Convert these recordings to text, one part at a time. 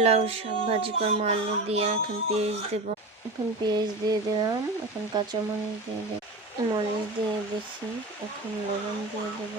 লাউ শাক ভাজি করবো আলু দিয়ে। এখন পেঁয়াজ দেব, এখন পেঁয়াজ দিয়ে দিলাম, এখন কাঁচামরিচ দিয়ে দেব, মরিচ দিয়ে দিচ্ছি, এখন লবণ দিয়ে দেব,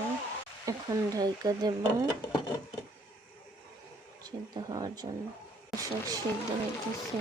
এখন ঢাইকা দেব সিদ্ধ হওয়ার জন্য। শাক সিদ্ধ হইতেছে,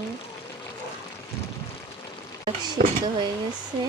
শাক সিদ্ধ হয়ে গেছে,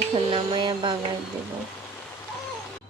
এখন নামাইয়া বাগার দেব।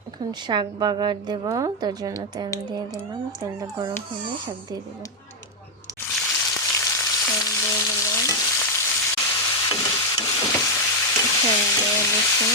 এখন শাক বাগার দেব, তার জন্য তেল দিয়ে দিলাম, তেলটা গরম হলে শাক দিয়ে দেব। শাক দিয়ে দিলাম, শাক দিয়ে দিচ্ছি,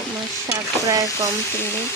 আমার শাক প্রায় কমপ্লিট।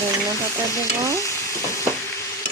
ধনিয়া পাতা দেব,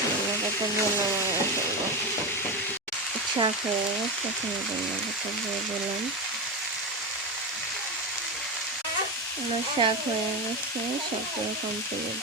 ধনিয়া পাতা দিয়ে নামাইয়া ফেলবো। শাক হয়ে গেছে, এখন ধনিয়া পাতা দিয়ে দিলাম। আমার শাক হয়ে গেছে, শাক পুরো কমপ্লিট।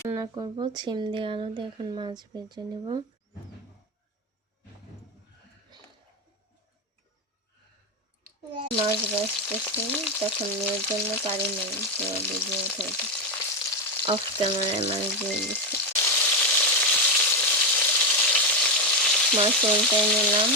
রান্না করবো ছিম দিয়ে আলু দিয়ে। এখন মাছ ভেজে নেব। মাছ ভাজতেছি, তখন মেয়ের জন্য পারি নাই, ভিডিও উঠে অফ ক্যামেরায় মাছ দিয়ে দিচ্ছি। মাছ উল্টাই নিলাম,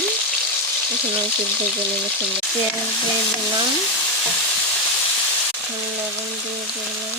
এখন ওকে ভেজে নেব সুন্দর। পেঁয়াজ দিয়ে দিলাম, লবণ দিয়ে দিলাম,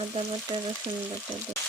আদা বাটা রসুন বাটা দিয়ে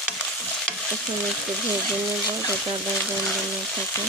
এখন একটু ভেজে নেব যাতে আদার গন্ধ না থাকে।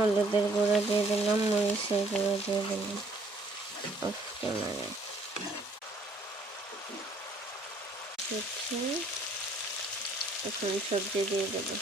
হলুদের গুঁড়া দিয়ে দিলাম, মরিচের গুঁড়া দিয়ে দিলাম অফ ক্যামেরায়। এখন সবজি দিয়ে দেবো,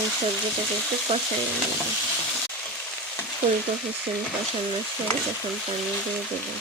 এই সবজিটাকে একটু কষাই নেব। ফুলকপি সিম কষানো শেষ, এখন পানি দিয়ে দেবো।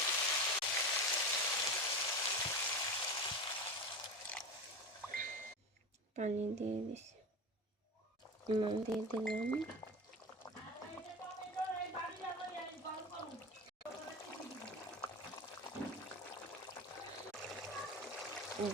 পানি দিয়ে দিছি, মাছ দিয়ে দিলাম,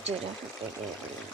জিরা পাতা দিয়ে দিলাম,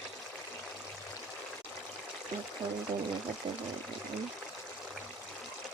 এখন ধনিয়া পাতা দিয়ে দিলাম।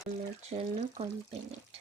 আমার জন্য কমপ্লিট।